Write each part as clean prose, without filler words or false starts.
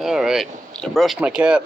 Alright, I brushed my cat,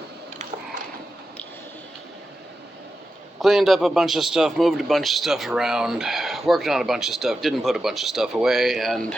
cleaned up a bunch of stuff, moved a bunch of stuff around, worked on a bunch of stuff, didn't put a bunch of stuff away, and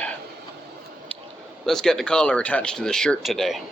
let's get the collar attached to the shirt today.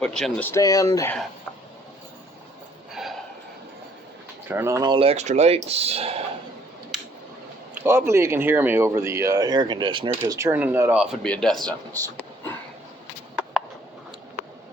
Put you in the stand, turn on all the extra lights. Hopefully you can hear me over the air conditioner, because turning that off would be a death sentence.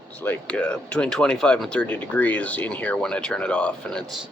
It's like between 25 and 30 degrees in here when I turn it off, and it's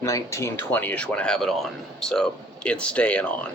19, 20-ish when I have it on, so it's staying on.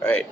Right.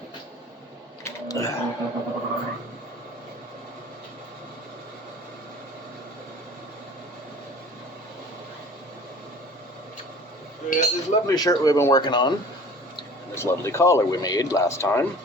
We got this lovely shirt we've been working on, and this lovely collar we made last time.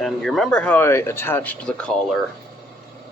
And you remember how I attached the collar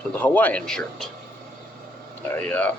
to the Hawaiian shirt? I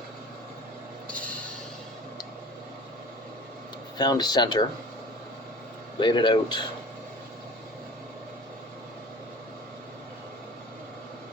found a center, laid it out,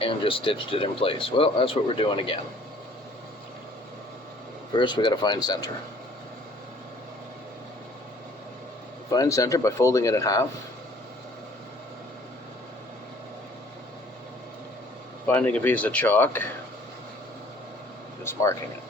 and just stitched it in place. Well, that's what we're doing again. First, we got to find center. Find center by folding it in half. Finding a piece of chalk, just marking it.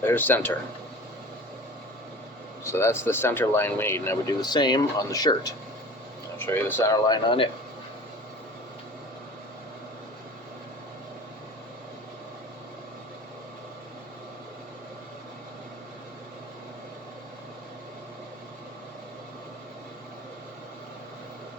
There's center. So that's the center line we need. Now we do the same on the shirt. I'll show you the center line on it.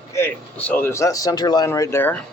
Okay, so there's that center line right there.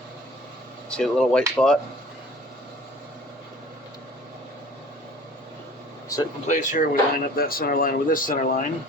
See the little white spot? Sit in place here, we line up that center line with this center line.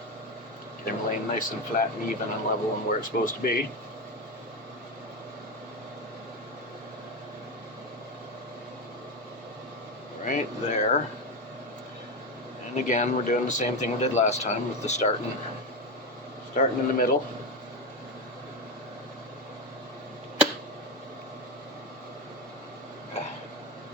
Get them laying nice and flat and even and level and where it's supposed to be. Right there. And again, we're doing the same thing we did last time with the starting in the middle.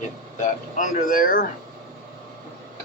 Get that under there.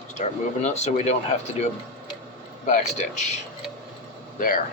Start moving it so we don't have to do a back stitch. There.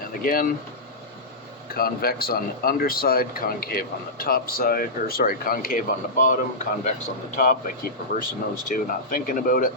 And again, convex on the underside, concave on the top side, or sorry, concave on the bottom, convex on the top. I keep reversing those two, not thinking about it.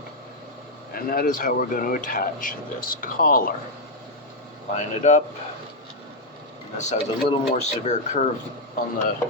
And that is how we're going to attach this collar. Line it up. This has a little more severe curve on the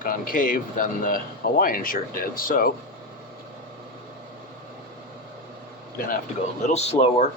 concave than the Hawaiian shirt did, so I'm gonna have to go a little slower.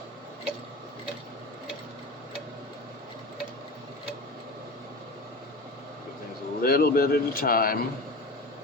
Move things a little bit at a time.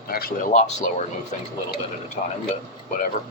Actually, a lot slower, move things a little bit at a time, but whatever.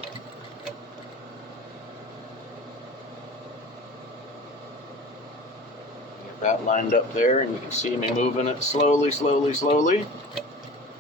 Get that lined up there, and you can see me moving it slowly, slowly, slowly.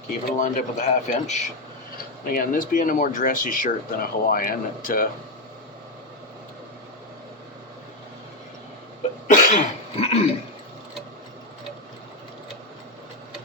Keeping it lined up with a 1/2 inch. Again, this being a more dressy shirt than a Hawaiian,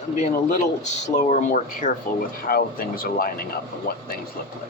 I'm being a little slower, more careful with how things are lining up and what things look like.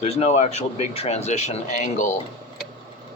There's no actual big transition angle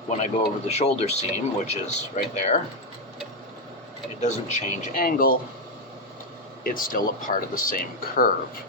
when I go over the shoulder seam, which is right there. It doesn't change angle. It's still a part of the same curve.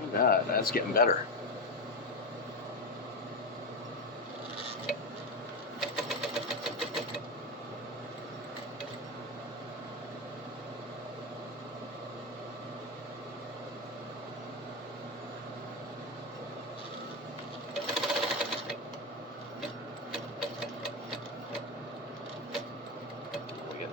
Look at that, that's getting better.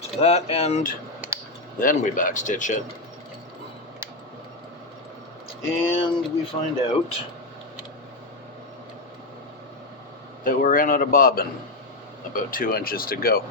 To that end, then we backstitch it, and we find out that we're in out of bobbin, about 2 inches to go.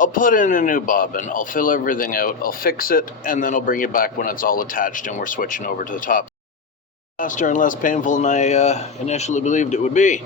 I'll put in a new bobbin, I'll fill everything out, I'll fix it, and then I'll bring it back when it's all attached and we're switching over to the top. Faster and less painful than I initially believed it would be.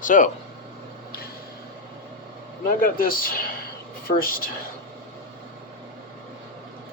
So, now I've got this first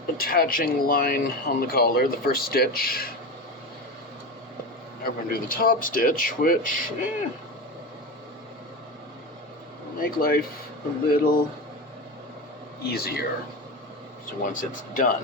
attaching line on the collar, the first stitch. Now we're going to do the top stitch, which will make life a little easier. So once it's done.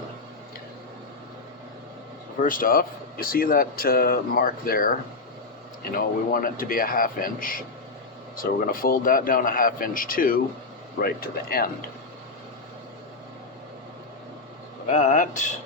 First off, you see that mark there? You know, we want it to be a 1/2 inch. So we're going to fold that down a 1/2 inch too, right to the end. That,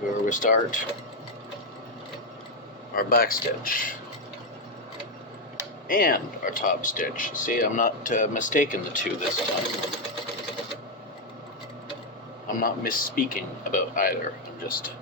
where we start our back stitch and our top stitch. See, I'm not mistaking the two this time. I'm not misspeaking about either. I'm just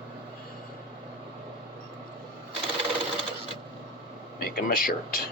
making my shirt.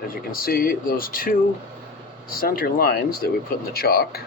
As you can see, those two center lines that we put in the chalk,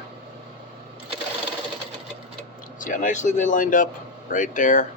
see how nicely they lined up right there?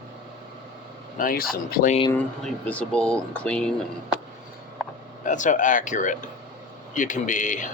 Nice and plainly visible and clean, and that's how accurate you can be,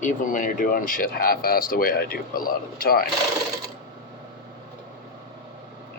even when you're doing shit half-assed the way I do a lot of the time.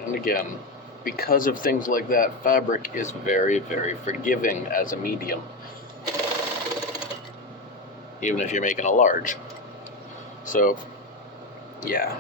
And again, because of things like that, fabric is very, very forgiving as a medium, even if you're making a large. So, yeah.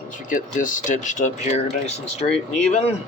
Once we get this stitched up here nice and straight and even,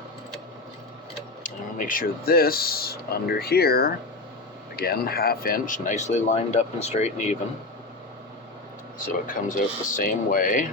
and make sure this under here, again 1/2 inch, nicely lined up and straight and even, so it comes out the same way.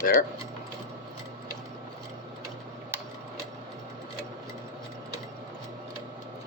There.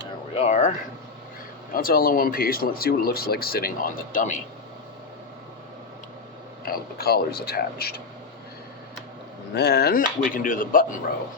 There we are. Now it's all in one piece. Let's see what it looks like sitting on the dummy. Now that the collar's attached. And then we can do the button row.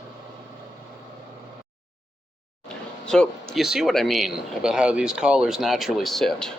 So you see what I mean about how these collars naturally sit.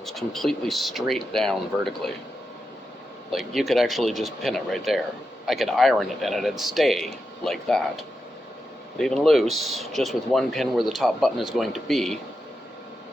It's completely straight down vertically. Like, you could actually just pin it right there. I could iron it and it'd stay like that. But even loose, just with one pin where the top button is going to be,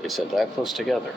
they sit that close together.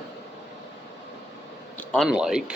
Unlike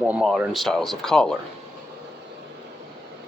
more modern styles of collar.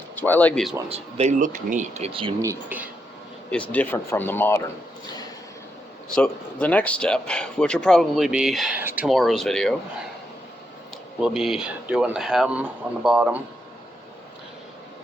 That's why I like these ones. They look neat. It's unique. It's different from the modern. So the next step, which will probably be tomorrow's video, we'll be doing the hem on the bottom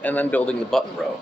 and then building the button row.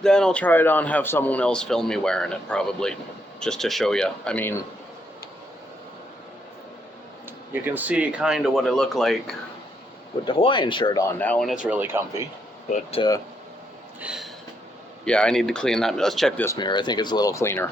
Then I'll try it on, have someone else film me wearing it, probably, just to show you. I mean, you can see kind of what I look like with the Hawaiian shirt on now, and it's really comfy. But, yeah, I need to clean that. Let's check this mirror. I think it's a little cleaner.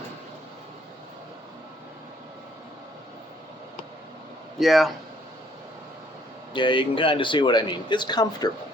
Yeah, you can kind of see what I mean. It's comfortable.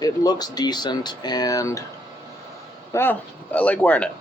It looks decent, and, well, I like wearing it.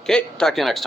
Okay, talk to you next time.